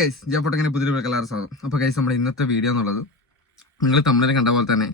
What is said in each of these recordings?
ജയപ്പൊട്ടങ്ങനെ പുതിയൊരു എല്ലാവരും സ്വാഗതം. അപ്പോൾ ഗൈസ്, നമ്മുടെ ഇന്നത്തെ വീഡിയോ എന്നുള്ളത് നിങ്ങൾ തമിഴിൽ കണ്ട പോലെ തന്നെ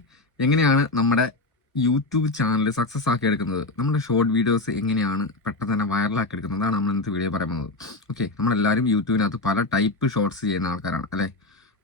എങ്ങനെയാണ് നമ്മുടെ യൂട്യൂബ് ചാനൽ സക്സസ് ആക്കി എടുക്കുന്നത്, നമ്മുടെ ഷോർട്ട് വീഡിയോസ് എങ്ങനെയാണ് പെട്ടെന്ന് തന്നെ വൈറലാക്കി എടുക്കുന്നത്, അതാണ് നമ്മൾ ഇന്നത്തെ വീഡിയോ പറയുന്നത്. ഓക്കെ, നമ്മളെല്ലാവരും യൂട്യൂബിനകത്ത് പല ടൈപ്പ് ഷോർട്സ് ചെയ്യുന്ന ആൾക്കാരാണ് അല്ലേ.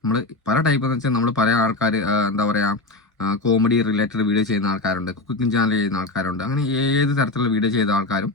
നമ്മൾ പല ടൈപ്പ് എന്ന് വെച്ചാൽ നമ്മൾ പല ആൾക്കാർ എന്താ പറയുക, കോമഡി റിലേറ്റഡ് വീഡിയോ ചെയ്യുന്ന ആൾക്കാരുണ്ട്, കുക്കിംഗ് ചാനൽ ചെയ്യുന്ന ആൾക്കാരുണ്ട്, അങ്ങനെ ഏത് തരത്തിലുള്ള വീഡിയോ ചെയ്ത ആൾക്കാരും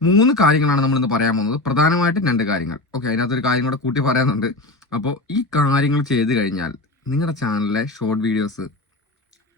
3 കാര്യങ്ങളാണ് നമ്മളിന്ന് പറയാൻ പോകുന്നത്. പ്രധാനമായിട്ടും 2 കാര്യങ്ങൾ. ഓക്കെ, അതിനകത്തൊരു കാര്യം കൂടെ കൂട്ടി പറയാനുണ്ട്. അപ്പോൾ ഈ കാര്യങ്ങൾ ചെയ്ത് കഴിഞ്ഞാൽ നിങ്ങളുടെ ചാനലിലെ ഷോർട്ട് വീഡിയോസ്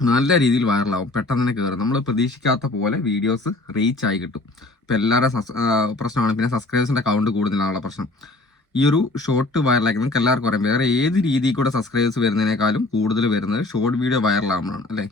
നല്ല രീതിയിൽ വൈറലാവും, പെട്ടെന്ന് തന്നെ കയറും. നമ്മൾ പ്രതീക്ഷിക്കാത്ത പോലെ വീഡിയോസ് റീച്ച് ആയി കിട്ടും. ഇപ്പോൾ എല്ലാവരുടെ പ്രശ്നമാണ്, പിന്നെ സബ്സ്ക്രൈബേഴ്സിൻ്റെ കൗണ്ട് കൂടുതലാണുള്ള പ്രശ്നം. ഈ ഒരു ഷോർട്ട് വൈറലാക്കി നിങ്ങൾക്ക് എല്ലാവർക്കും അറിയാം, വേറെ ഏത് രീതിയിൽ കൂടെ സബ്സ്ക്രൈബേഴ്സ് വരുന്നതിനേക്കാളും കൂടുതൽ വരുന്നത് ഷോർട്ട് വീഡിയോ വൈറലാകുമ്പോഴാണ് അല്ലേ.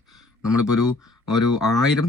നമ്മളിപ്പോൾ ഒരു 1000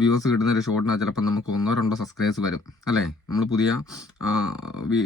വ്യൂസ് കിട്ടുന്ന ഒരു ഷോർട്ടിന് ചിലപ്പോൾ നമുക്ക് 1-2 സബ്സ്ക്രൈബേഴ്സ് വരും അല്ലേ. നമ്മൾ പുതിയ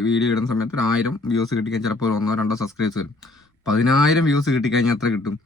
വീഡിയോ ഇടുന്ന സമയത്ത് 1000 വ്യൂസ് കിട്ടിക്കഴിഞ്ഞാൽ ചിലപ്പോൾ ഒരു 1-2 സബ്സ്ക്രൈബേഴ്സ് വരും. 10,000 വ്യൂസ് കിട്ടിക്കഴിഞ്ഞാൽ എത്ര കിട്ടും?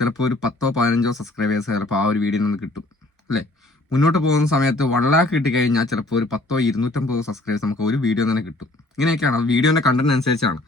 ചിലപ്പോൾ ഒരു 10-15 സബ്സ്ക്രൈബേഴ്സ് ചിലപ്പോൾ ആ ഒരു വീഡിയോയിൽ നിന്ന് കിട്ടും അല്ലേ. മുന്നോട്ട് പോകുന്ന സമയത്ത് 1 lakh കിട്ടിക്കഴിഞ്ഞാൽ ചിലപ്പോൾ ഒരു 250 സബ്സ്ക്രൈബേഴ്സ് നമുക്ക് ഒരു വീഡിയോ തന്നെ കിട്ടും. ഇങ്ങനെയൊക്കെയാണ് വീഡിയോൻ്റെ കണ്ടന്റ് അനുസരിച്ചാണ്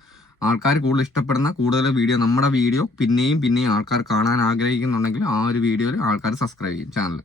ആൾക്കാർ കൂടുതൽ ഇഷ്ടപ്പെടുന്ന കൂടുതൽ വീഡിയോ. നമ്മുടെ വീഡിയോ പിന്നെയും ആൾക്കാർ കാണാൻ ആഗ്രഹിക്കുന്നുണ്ടെങ്കിൽ ആ ഒരു വീഡിയോയിൽ ആൾക്കാർ സബ്സ്ക്രൈബ് ചെയ്യും ചാനൽ.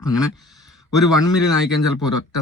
അങ്ങനെ ഒരു 1 million ആയിക്കാൻ ചിലപ്പോൾ ഒറ്റ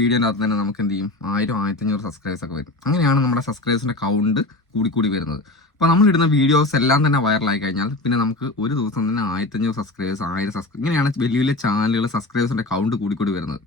വീഡിയോൻ്റെ അകത്ത് തന്നെ നമുക്ക് എന്ത് ചെയ്യും, 1000-1500 സബ്സ്ക്രൈബേഴ്സ് ഒക്കെ വരും. അങ്ങനെയാണ് നമ്മുടെ സബ്സ്ക്രൈബേഴ്സിൻ്റെ കൗണ്ട് കൂടി വരുന്നത്. അപ്പോൾ നമ്മളിടുന്ന വീഡിയോസ് എല്ലാം തന്നെ വൈറലായി കഴിഞ്ഞാൽ പിന്നെ നമുക്ക് ഒരു ദിവസം തന്നെ 1500 സബ്സ്ക്രൈബേഴ്സ്, 1000 ഇങ്ങനെയാണ് വലിയ ചാനലുകൾ സബ്സ്ക്രൈബേഴ്സിൻ്റെ കൗണ്ട് കൂടി വരുന്നത്.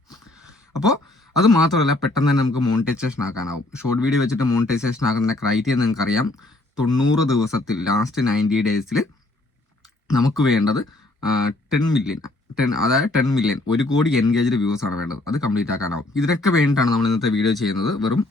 അപ്പോൾ അത് മാത്രമല്ല, പെട്ടെന്ന് തന്നെ നമുക്ക് മോണിറ്റൈസേഷൻ ആക്കാനാവും. ഷോർട്ട് വീഡിയോ വെച്ചിട്ട് മോണിറ്റൈസേഷൻ ആക്കുന്ന ക്രൈറ്റീരിയ നിങ്ങൾക്കറിയാം. 90 ദിവസത്തിൽ ലാസ്റ്റ് 90 ഡേയ്സിൽ നമുക്ക് വേണ്ടത് 10 million, അതായത് 10 million 1 കോടി എൻഗേജ്ഡ് വ്യൂസ് ആണ് വേണ്ടത്. അത് കംപ്ലീറ്റ് ആക്കാനാവും. ഇതിനൊക്കെ വേണ്ടിയിട്ടാണ് നമ്മൾ ഇന്നത്തെ വീഡിയോ ചെയ്യുന്നത്. വെറും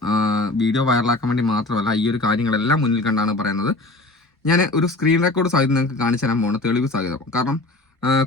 വീഡിയോ വൈറലാക്കാൻ വേണ്ടി മാത്രമല്ല, ഈ ഒരു കാര്യങ്ങളെല്ലാം മുന്നിൽ കണ്ടാണ് പറയുന്നത്. ഞാൻ ഒരു സ്ക്രീൻ റെക്കോർഡ് സഹിതം നിങ്ങൾക്ക് കാണിച്ചു തരാൻ പോകുന്നത്, തെളിവ് സഹിതം. കാരണം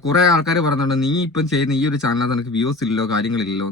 കുറേ ആൾക്കാർ പറയുന്നുണ്ട്, നീ ഇപ്പം ചെയ്യുന്ന ഈ ഒരു ചാനലിനകത്ത് നിനക്ക് വ്യൂസ് ഇല്ലല്ലോ, കാര്യങ്ങളില്ലല്ലോ,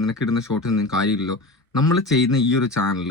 നിനക്കിടുന്ന ഷോട്ടിൽ നിന്നും കാര്യമില്ലല്ലോ. നമ്മൾ ചെയ്യുന്ന ഈ ഒരു ചാനൽ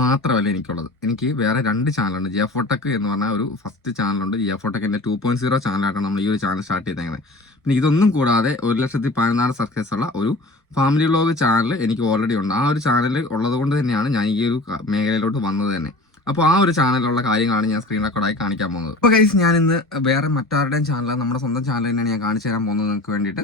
മാത്രമല്ല എനിക്കുള്ളത്. എനിക്ക് വേറെ 2 ചാനലുണ്ട്. ജിയോഫോടെക് എന്ന് പറഞ്ഞാൽ ഒരു ഫസ്റ്റ് ചാനലുണ്ട്. ജിയോഫോടെക്കിൻ്റെ 2.0 ചാനലായിട്ടാണ് നമ്മൾ ഈ ഒരു ചാനൽ സ്റ്റാർട്ട് ചെയ്തേക്കുന്നത്. പിന്നെ ഇതൊന്നും കൂടാതെ 1,14,000 സബ്സ്ക്രൈബേഴ്സ് ഉള്ള ഒരു ഫാമിലി വ്ലോഗ് ചാനൽ എനിക്ക് ഓൾറെഡി ഉണ്ട്. ആ ഒരു ചാനൽ ഉള്ളത് കൊണ്ട് തന്നെയാണ് ഞാൻ ഈ ഒരു മേഖലയിലോട്ട് വന്നത് തന്നെ. അപ്പോൾ ആ ഒരു ചാനലിലുള്ള കാര്യങ്ങളാണ് ഞാൻ സ്ക്രീൻ റെക്കോർഡായി കാണിക്കാൻ പോകുന്നത്. അപ്പോൾ ഗൈസ്, ഞാൻ ഇന്ന് വേറെ മറ്റാരുടെയും ചാനൽ, നമ്മുടെ സ്വന്തം ചാനൽ തന്നെയാണ് ഞാൻ കാണിച്ചു തരാൻ പോകുന്നത് നിങ്ങൾക്ക് വേണ്ടിയിട്ട്.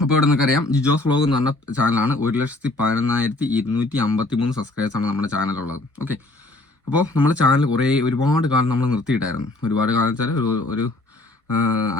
അപ്പോൾ ഇവിടെ നിങ്ങൾക്കറിയാം, ജിജോസ് വ്ലോഗ് എന്ന് പറഞ്ഞ ചാനലാണ്. 1,11,253 സബ്സ്ക്രൈബേഴ്സാണ് നമ്മുടെ ചാനലുള്ളത്. ഓക്കെ, അപ്പോൾ നമ്മുടെ ചാനൽ ഒരുപാട് കാലം നമ്മൾ നിർത്തിയിട്ടായിരുന്നു. ഒരുപാട് കാലം വെച്ചാൽ ഒരു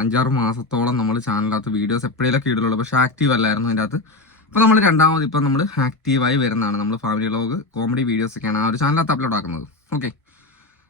5-6 മാസത്തോളം നമ്മൾ ചാനലിനകത്ത് വീഡിയോസ് എപ്പോഴേലൊക്കെ ഇടുള്ളൂ, പക്ഷേ ആക്റ്റീവ് അല്ലായിരുന്നു അതിൻ്റെ അകത്ത്. അപ്പോൾ നമ്മൾ രണ്ടാമത് ഇപ്പം നമ്മൾ ആക്റ്റീവായി വരുന്നതാണ്. നമ്മൾ ഫാമിലി വ്ലോഗ്, കോമഡി വീഡിയോസൊക്കെയാണ് ആ ഒരു ചാനലിനകത്ത് അപ്ലോഡ് ആക്കുന്നത്. ഓക്കെ,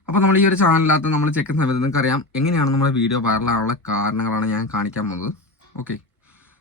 അപ്പോൾ നമ്മൾ ഈ ഒരു ചാനലിനകത്ത് നമ്മൾ ചെക്കുന്ന സമയത്ത് നിങ്ങൾക്കറിയാം എങ്ങനെയാണ് നമ്മുടെ വീഡിയോ വൈറലാകാനുള്ള കാരണങ്ങളാണ് ഞാൻ കാണിക്കാൻ പോകുന്നത്. ഓക്കെ,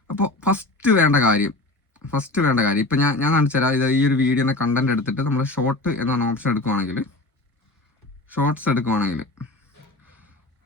അപ്പോൾ ഫസ്റ്റ് വേണ്ട കാര്യം ഇപ്പം ഞാൻ കാണിച്ചു തരാം. ഈ ഒരു വീഡിയോയുടെ കണ്ടന്റ് എടുത്തിട്ട് നമ്മൾ ഷോർട്ട് എന്നാണ് ഓപ്ഷൻ എടുക്കുവാണെങ്കിൽ,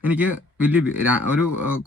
എനിക്ക്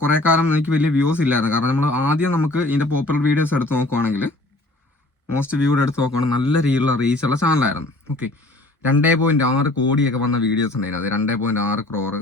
കുറേ കാലം എനിക്ക് വലിയ വ്യൂസ് ഇല്ലായിരുന്നു. കാരണം നമ്മൾ ആദ്യം നമുക്ക് ഇതിൻ്റെ പോപ്പുലർ വീഡിയോസ് എടുത്ത് നോക്കുവാണെങ്കിൽ, മോസ്റ്റ് വ്യൂഡ് എടുത്ത് നോക്കുവാണെങ്കിൽ നല്ല രീതിയിലുള്ള റീച്ചുള്ള ചാനലായിരുന്നു. ഓക്കെ, 2.6 കോടിയൊക്കെ വന്ന വീഡിയോസ് ഉണ്ടായിരുന്നു. അത് 2.6 crore,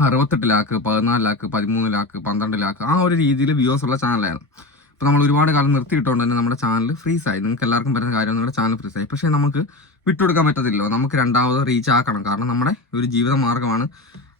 68 lakh, 14 lakh, 13 lakh, 12 lakh ആ ഒരു രീതിയിൽ വ്യൂസ് ഉള്ള ചാനലായിരുന്നു. അപ്പോൾ നമ്മൾ ഒരുപാട് കാലം നിർത്തിയിട്ടുകൊണ്ട് തന്നെ നമ്മുടെ ചാനൽ ഫ്രീസായി. നിങ്ങൾക്ക് എല്ലാവർക്കും പറയുന്ന കാര്യം, നമ്മുടെ ചാനൽ ഫ്രീസായി. പക്ഷേ നമുക്ക് വിട്ടുകൊടുക്കാൻ പറ്റത്തില്ലല്ലോ, നമുക്ക് രണ്ടാമത് റീച്ച് ആക്കണം. കാരണം നമ്മുടെ ഒരു ജീവിത മാർഗ്ഗമാണ്.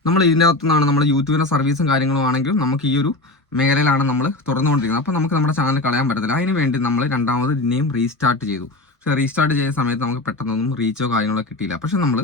നമ്മൾ ഇതിൻ്റെ അകത്തുനിന്നാണ് നമ്മുടെ യൂട്യൂബിൻ്റെ സർവീസും കാര്യങ്ങളും ആണെങ്കിലും നമുക്ക് ഈ ഒരു മേഖലയിലാണ് നമ്മൾ തുറന്നുകൊണ്ടിരിക്കുന്നത്. അപ്പോൾ നമുക്ക് നമ്മുടെ ചാനൽ കളയാൻ പറ്റത്തില്ല. അതിന് വേണ്ടി നമ്മൾ രണ്ടാമത് ഇതിനെയും റീസ്റ്റാർട്ട് ചെയ്തു. പക്ഷേ റീസ്റ്റാർട്ട് ചെയ്ത സമയത്ത് നമുക്ക് പെട്ടെന്നൊന്നും റീച്ചോ കാര്യങ്ങളോ കിട്ടിയില്ല. പക്ഷെ നമ്മൾ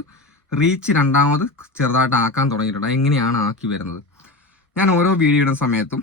റീച്ച് രണ്ടാമത് ചെറുതായിട്ട് ആക്കാൻ തുടങ്ങിയിട്ടുണ്ട്. എങ്ങനെയാണ് ആക്കി വരുന്നത്, ഞാൻ ഓരോ വീഡിയോ ഇടുന്ന സമയത്തും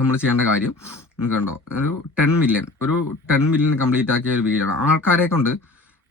നമ്മൾ ചെയ്യേണ്ട കാര്യം നിങ്ങൾക്ക് കണ്ടോ, ഒരു 10 million കംപ്ലീറ്റ് ആക്കിയ ഒരു വീഡിയോ ആണ്. ആൾക്കാരെ കൊണ്ട്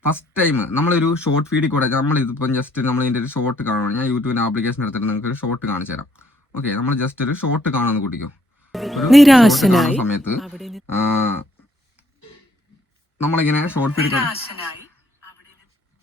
ഫസ്റ്റ് ടൈം നമ്മളൊരു ഷോർട്ട് ഫീഡിൽ കൂടെ നമ്മളിതിപ്പം ജസ്റ്റ് നമ്മളിതിൻ്റെ ഒരു ഷോർട്ട് കാണുകയാണ്. ഞാൻ യൂട്യൂബിൻ്റെ ആപ്ലിക്കേഷൻ എടുത്തിട്ട് നിങ്ങൾക്ക് ഒരു ഷോർട്ട് കാണിച്ചു തരാം. ഓക്കെ, നമ്മൾ ജസ്റ്റ് ഒരു ഷോർട്ട് കാണുമെന്ന് കൂട്ടിക്കോ. നിരാശനായ സമയത്ത് നമ്മളിങ്ങനെ ഷോർട്ട് ഫീഡ്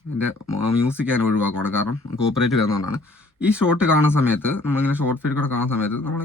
എൻ്റെ മ്യൂസിക് ഞാൻ ഒഴിവാക്കുവാണ്, കാരണം കോപ്പറേറ്റ് വരുന്നതുകൊണ്ടാണ്. ഈ ഷോർട്ട് കാണുന്ന സമയത്ത് നമ്മളിങ്ങനെ ഷോർട്ട് ഫീഡ് കൂടെ കാണുന്ന സമയത്ത് നമ്മൾ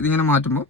ഇതിങ്ങനെ മാറ്റുമ്പോൾ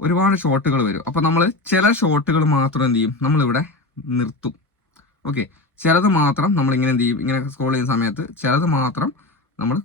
ഒരുപാട് ഷോർട്ടുകൾ വരും. അപ്പോൾ നമ്മൾ ചില ഷോർട്ടുകൾ മാത്രം എന്ത് ചെയ്യും, നമ്മളിവിടെ നിർത്തും. ഓക്കെ, ചിലത് മാത്രം നമ്മളിങ്ങനെ എന്ത് ചെയ്യും, ഇങ്ങനെ സ്ക്രോൾ ചെയ്യുന്ന സമയത്ത് ചിലത് മാത്രം നമ്മൾ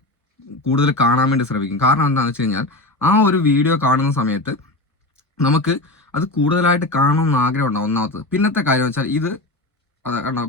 കൂടുതൽ കാണാൻ വേണ്ടി ശ്രമിക്കും. കാരണം എന്താണെന്ന് വെച്ച് കഴിഞ്ഞാൽ, ആ ഒരു വീഡിയോ കാണുന്ന സമയത്ത് നമുക്ക് അത് കൂടുതലായിട്ട് കാണണമെന്ന് ആഗ്രഹം ഉണ്ടാവും ഒന്നാമത്. പിന്നത്തെ കാര്യം വെച്ചാൽ ഇത്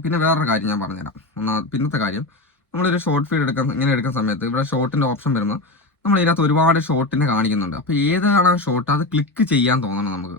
പിന്നെ വേറൊരു കാര്യം ഞാൻ പറഞ്ഞുതരാം. പിന്നത്തെ കാര്യം, നമ്മളൊരു ഷോർട്ട് ഫീഡ് ഇങ്ങനെ എടുക്കുന്ന സമയത്ത് ഇവിടെ ഷോർട്ടിൻ്റെ ഓപ്ഷൻ വരുമ്പോൾ നമ്മൾ ഇതിനകത്ത് ഒരുപാട് ഷോർട്ടിനെ കാണിക്കുന്നുണ്ട്. അപ്പോൾ ഏതാണ് ഷോർട്ട് അത് ക്ലിക്ക് ചെയ്യാൻ തോന്നണം നമുക്ക്.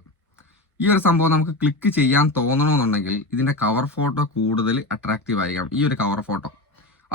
ഈ ഒരു സംഭവം നമുക്ക് ക്ലിക്ക് ചെയ്യാൻ തോന്നണമെന്നുണ്ടെങ്കിൽ ഇതിൻ്റെ കവർ ഫോട്ടോ കൂടുതൽ അട്രാക്റ്റീവ് ആയിരിക്കണം. ഈ ഒരു കവർ ഫോട്ടോ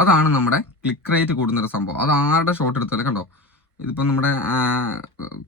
അതാണ് നമ്മുടെ ക്ലിക്ക് റേറ്റ് കൂടുന്നൊരു സംഭവം. അത് ആരുടെ ഷോട്ട് എടുത്താലും കണ്ടോ, ഇതിപ്പോൾ നമ്മുടെ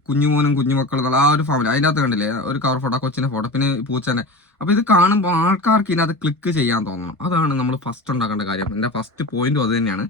കുഞ്ഞുമോനും കുഞ്ഞുമക്കളും എന്നുള്ള ആ ഒരു ഫാമിലി അതിൻ്റെ അകത്ത് കണ്ടില്ലേ ഒരു കവർ ഫോട്ടോ, കൊച്ചിൻ്റെ ഫോട്ടോ, പിന്നെ പൂച്ചേൻ്റെ. അപ്പോൾ ഇത് കാണുമ്പോൾ ആൾക്കാർക്ക് ഇതിനകത്ത് ക്ലിക്ക് ചെയ്യാൻ തോന്നണം. അതാണ് നമ്മൾ ഫസ്റ്റ് ഉണ്ടാക്കേണ്ട കാര്യം. എൻ്റെ ഫസ്റ്റ് പോയിന്റും അത് തന്നെയാണ്.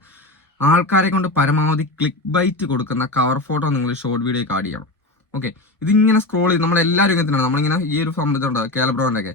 ആൾക്കാരെ കൊണ്ട് പരമാവധി ക്ലിക്ക് ബൈറ്റ് കൊടുക്കുന്ന കവർ ഫോട്ടോ നിങ്ങൾ ഷോർട്ട് വീഡിയോയ്ക്ക് ആഡ് ചെയ്യണം. ഓക്കെ, ഇതിങ്ങനെ സ്ക്രോൾ ചെയ്ത് നമ്മളെല്ലാവരും ഇങ്ങനെ തന്നെയാണ്. നമ്മളിങ്ങനെ ഈ ഒരു സംഭവം കേലബ്രോൻ്റെ ഒക്കെ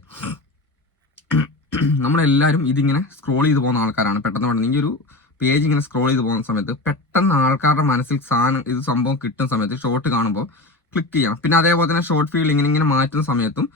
നമ്മളെല്ലാവരും ഇതിങ്ങനെ സ്ക്രോൾ ചെയ്ത് പോകുന്ന ആൾക്കാരാണ്. പെട്ടെന്ന് പെട്ടെന്ന് ഈ ഒരു പേജ് ഇങ്ങനെ സ്ക്രോൾ ചെയ്ത് പോകുന്ന സമയത്ത് പെട്ടെന്ന് ആൾക്കാരുടെ മനസ്സിൽ ഇത് സംഭവം കിട്ടുന്ന സമയത്ത് ഷോർട്ട് കാണുമ്പോൾ ക്ലിക്ക് ചെയ്യണം. പിന്നെ അതേപോലെ തന്നെ ഷോർട്ട് ഫീൽഡ് ഇങ്ങനെ മാറ്റുന്ന സമയത്തും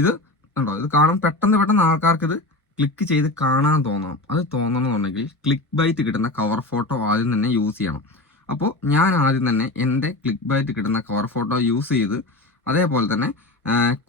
ഇത് ഉണ്ടോ, ഇത് കാണും പെട്ടെന്ന് ആൾക്കാർക്ക് ഇത് ക്ലിക്ക് ചെയ്ത് കാണാൻ തോന്നണം. അത് തോന്നണമെന്നുണ്ടെങ്കിൽ ക്ലിക്ക് ബൈറ്റ് കിട്ടുന്ന കവർ ഫോട്ടോ ആദ്യം തന്നെ യൂസ് ചെയ്യണം. അപ്പോൾ ഞാൻ ആദ്യം തന്നെ എൻ്റെ ക്ലിക്ക് ബൈറ്റ് കിട്ടുന്ന കവർ ഫോട്ടോ യൂസ് ചെയ്ത് അതേപോലെ തന്നെ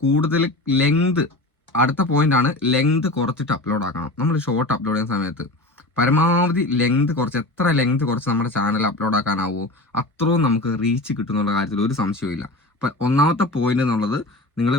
കൂടുതൽ ലെങ്ത്, അടുത്ത പോയിന്റാണ് ലെങ്ത് കുറച്ചിട്ട് അപ്ലോഡ് ആക്കണം. നമ്മൾ ഷോർട്ട് അപ്ലോഡ് ചെയ്യുന്ന സമയത്ത് പരമാവധി ലെങ്ത് കുറച്ച്, എത്ര ലെങ്ത് കുറച്ച് നമ്മുടെ ചാനൽ അപ്ലോഡ് ആക്കാനാവോ അത്രയും നമുക്ക് റീച്ച് കിട്ടുന്നുള്ള കാര്യത്തിൽ ഒരു സംശയവും. അപ്പം ഒന്നാമത്തെ പോയിന്റ് എന്നുള്ളത് നിങ്ങൾ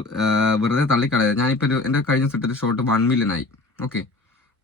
വെറുതെ തള്ളിക്കളയുക. ഞാനിപ്പോൾ എൻ്റെ കഴിഞ്ഞ സെറ്റൊരു ഷോർട്ട് 1 million ആയി. ഓക്കെ,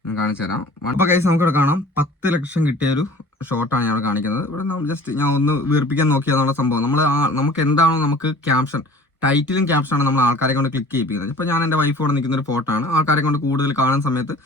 ഞാൻ കാണിച്ചു തരാം. അപ്പോൾ കൈസ് നമുക്കിവിടെ കാണാം 10 ലക്ഷം കിട്ടിയൊരു ഷോർട്ടാണ് ഞാൻ കാണിക്കുന്നത്. ഇവിടെ ജസ്റ്റ് ഞാൻ ഒന്ന് വീർപ്പിക്കാൻ നോക്കിയാന്നുള്ള സംഭവം. നമുക്ക് എന്താണോ നമുക്ക് ക്യാപ്ഷൻ, ടൈറ്റിലും ക്യാപ്ഷനാണ് നമ്മൾ ആൾക്കാരെ കൊണ്ട് ക്ലിക്ക് ചെയ്യിപ്പിക്കുന്നത്. ഇപ്പോൾ ഞാൻ എൻ്റെ വൈഫോടെ നിൽക്കുന്ന ഒരു ഫോട്ടോ ആണ്. ആൾക്കാരെ കൊണ്ട് കൂടുതൽ കാണുന്ന സമയത്ത്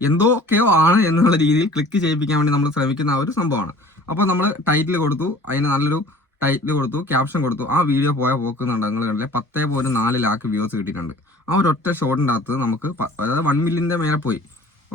എന്തൊക്കെയോ ആണ് എന്നുള്ള രീതിയിൽ ക്ലിക്ക് ചെയ്യിപ്പിക്കാൻ വേണ്ടി നമ്മൾ ശ്രമിക്കുന്ന ആ ഒരു സംഭവമാണ്. അപ്പോൾ നമ്മൾ ടൈറ്റിൽ കൊടുത്തു, അതിന് നല്ലൊരു ടൈറ്റിൽ കൊടുത്തു, ക്യാപ്ഷൻ കൊടുത്തു. ആ വീഡിയോ പോകുന്നുണ്ട്, നിങ്ങൾ കണ്ടില്ലേ 10.4 lakh വ്യൂസ് കിട്ടിയിട്ടുണ്ട്. ആ ഒരു ഒറ്റ ഷോട്ടിൻ്റെ അകത്ത് നമുക്ക് അതായത് 1 million മേലെ പോയി.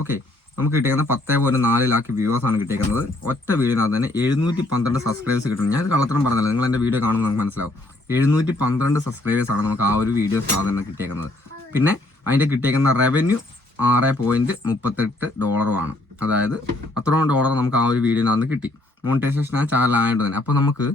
ഓക്കെ, നമുക്ക് കിട്ടിയിരിക്കുന്നത് 10.4 lakh വ്യൂവേഴ്സ് ആണ് കിട്ടിയിരിക്കുന്നത്. ഒറ്റ വീഡിയോനകത്ത് തന്നെ 712 സബ്സ്ക്രൈബേഴ്സ് കിട്ടുന്നു. ഞാൻ ഇത് കള്ളത്തരം പറഞ്ഞില്ല, നിങ്ങൾ എൻ്റെ വീഡിയോ കാണുമ്പോൾ നമുക്ക് മനസ്സിലാവും. 712 സബ്സ്ക്രൈബേഴ്സ് ആണ് നമുക്ക് ആ ഒരു വീഡിയോ സാധനം കിട്ടിയേക്കുന്നത്. പിന്നെ അതിൻ്റെ കിട്ടിയേക്കുന്ന റവന്യൂ $6.38 അതായത് അത്രയും ഡോളർ നമുക്ക് ആ ഒരു വീഡിയോനകത്ത് കിട്ടി. മോണിറ്റൈസേഷൻ ആ ചാനൽ ആയതുകൊണ്ട് തന്നെ. അപ്പോൾ നമുക്ക്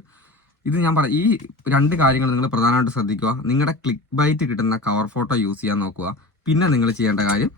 ഇത് ഞാൻ ഈ 2 കാര്യങ്ങൾ നിങ്ങൾ പ്രധാനമായിട്ട് ശ്രദ്ധിക്കുക. നിങ്ങളുടെ ക്ലിക്ക് ബൈറ്റ് കിട്ടുന്ന കവർ ഫോട്ടോ യൂസ് ചെയ്യാൻ നോക്കുക. പിന്നെ നിങ്ങൾ ചെയ്യേണ്ട കാര്യം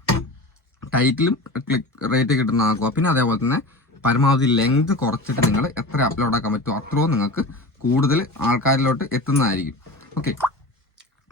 ടൈറ്റിലും ക്ലിക്ക് റേറ്റ് കിട്ടുന്ന ആക്കുക. പിന്നെ അതേപോലെ തന്നെ പരമാവധി ലെങ്ത് കുറച്ചിട്ട് നിങ്ങൾ എത്ര അപ്ലോഡ് ആക്കാൻ പറ്റുമോ അത്രയും നിങ്ങൾക്ക് കൂടുതൽ ആൾക്കാരിലോട്ട് എത്തുന്നതായിരിക്കും. ഓക്കെ,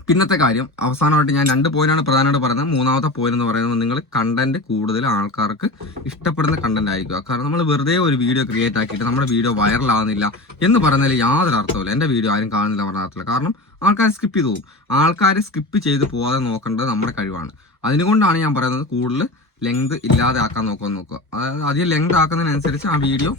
പിന്നത്തെ കാര്യം അവസാനമായിട്ട് ഞാൻ 2 പോയിന്റാണ് പ്രധാനമായിട്ട് പറയുന്നത്. മൂന്നാമത്തെ പോയിന്റ് എന്ന് പറയുന്നത് നിങ്ങൾ കണ്ടന്റ് കൂടുതൽ ആൾക്കാർക്ക് ഇഷ്ടപ്പെടുന്ന കണ്ടന്റ് ആയിരിക്കുക. കാരണം നമ്മൾ വെറുതെ ഒരു വീഡിയോ ക്രിയേറ്റ് ആക്കിയിട്ട് നമ്മുടെ വീഡിയോ വൈറലാകുന്നില്ല എന്ന് പറയുന്നതിൽ യാതൊരു അർത്ഥമില്ല. എൻ്റെ വീഡിയോ ആരും കാണുന്നില്ല പറഞ്ഞ അർത്ഥമില്ല. കാരണം ആൾക്കാർ സ്കിപ്പ് ചെയ്ത് പോകും. ആൾക്കാർ സ്കിപ്പ് ചെയ്ത് പോകാതെ നോക്കേണ്ടത് നമ്മുടെ കഴിവാണ്. അതിനുകൊണ്ടാണ് ഞാൻ പറയുന്നത് കൂടുതൽ ലെങ്ത് ഇല്ലാതെ ആക്കാൻ നോക്കുക. അതായത് അധികം ലെങ്ത് ആക്കുന്നതിനനുസരിച്ച് ആ വീഡിയോ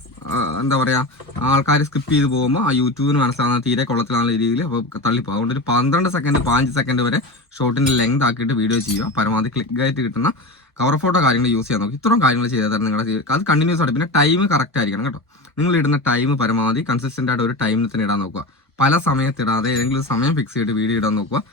എന്താ പറയുക, ആൾക്കാർ സ്കിപ്പ് ചെയ്ത് പോകുമ്പോൾ ആ യൂട്യൂബിന് മനസ്സിലാകുന്ന തീരെ കൊള്ളത്തിലാകുന്ന രീതിയിൽ അപ്പോൾ തള്ളിപ്പോകും. അതുകൊണ്ട് ഒരു 12 സെക്കൻഡ് 15 സെക്കൻഡ് വരെ ഷോർട്ടിൻ്റെ ലെങ്ത് ആക്കിയിട്ട് വീഡിയോ ചെയ്യുക. പരമാവധി ക്ലിക്ക് ആയിട്ട് കിട്ടുന്ന കവർ ഫോട്ടോ കാര്യങ്ങൾ യൂസ് ചെയ്യാൻ നോക്കി. ഇത്രയും കാര്യങ്ങൾ ചെയ്താൽ തന്നെ നിങ്ങളുടെ അത് കണ്ടിന്യൂസ് ആയിട്ട്. പിന്നെ ടൈം കറക്റ്റ് ആയിരിക്കണം കേട്ടോ. നിങ്ങൾ ഇടുന്ന ടൈം പരമാവധി കൺസിസ്റ്റൻ്റ് ആയിട്ട് ഒരു ടൈമിൽ തന്നെ ഇടാൻ നോക്കുക. പല സമയത്തിടാതെ ഏതെങ്കിലും സമയം ഫിക്സ് ചെയ്തിട്ട് വീഡിയോ ഇടാൻ നോക്കുക.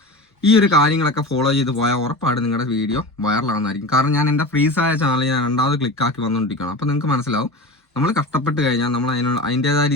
ഈ ഒരു കാര്യങ്ങളൊക്കെ ഫോളോ ചെയ്ത് പോയാൽ ഉറപ്പായിട്ട് നിങ്ങളുടെ വീഡിയോ വൈറലാകുന്നതായിരിക്കും. കാരണം ഞാൻ എൻ്റെ ഫ്രീസായ ചാനൽ ഞാൻ 2ാമത് ക്ലിക്കാക്കി വന്നുകൊണ്ടിരിക്കണം. അപ്പോൾ നിങ്ങൾക്ക് മനസ്സിലാവും നമ്മൾ കഷ്ടപ്പെട്ട് കഴിഞ്ഞാൽ നമ്മൾ അതിൻ്റേതായ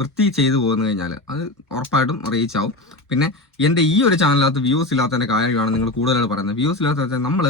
വൃത്തി ചെയ്തു പോകുന്നു കഴിഞ്ഞാൽ അത് ഉറപ്പായിട്ടും റീച്ച് ആവും. പിന്നെ എൻ്റെ ഈ ഒരു ചാനലിനകത്ത് വ്യൂസ് ഇല്ലാത്തതിൻ്റെ കാര്യമാണ് നിങ്ങൾ കൂടുതലായിട്ട് പറയുന്നത്. വ്യൂസ് ഇല്ലാത്ത വെച്ചാൽ നമ്മൾ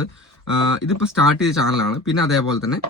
ഇതിപ്പോൾ സ്റ്റാർട്ട് ചെയ്ത ചാനലാണ്. പിന്നെ അതേപോലെ തന്നെ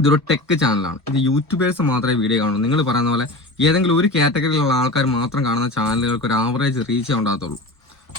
ഇതൊരു ടെക് ചാനലാണ്. ഇത് യൂട്യൂബേഴ്സ് മാത്രമേ വീഡിയോ കാണൂ. നിങ്ങൾ പറയുന്ന പോലെ ഏതെങ്കിലും ഒരു കാറ്റഗറിയിലുള്ള ആൾക്കാർ മാത്രം കാണുന്ന ചാനലുകൾക്ക് ഒരു ആവറേജ് റീച്ച് ഉണ്ടാകത്തുള്ളൂ.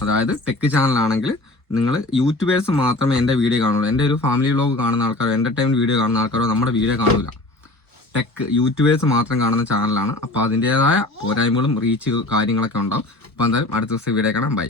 അതായത് ടെക് ചാനലാണെങ്കിൽ നിങ്ങൾ യൂട്യൂബേഴ്സ് മാത്രമേ എൻ്റെ വീഡിയോ കാണുള്ളൂ. എൻ്റെ ഒരു ഫാമിലി വ്ലോഗ് കാണുന്ന ആൾക്കാരോ എൻ്റർടൈൻമെൻറ്റ് വീഡിയോ കാണുന്ന ആൾക്കാരോ നമ്മുടെ വീഡിയോ കാണില്ല. ടെക് യൂട്യൂബേഴ്സ് മാത്രം കാണുന്ന ചാനലാണ്. അപ്പോൾ അതിൻ്റേതായ പോരായ്മകളും റീച്ച് കാര്യങ്ങളൊക്കെ ഉണ്ടാവും. അപ്പോൾ എന്തായാലും അടുത്ത ദിവസം വീഡിയോ കാണാം. ബൈ.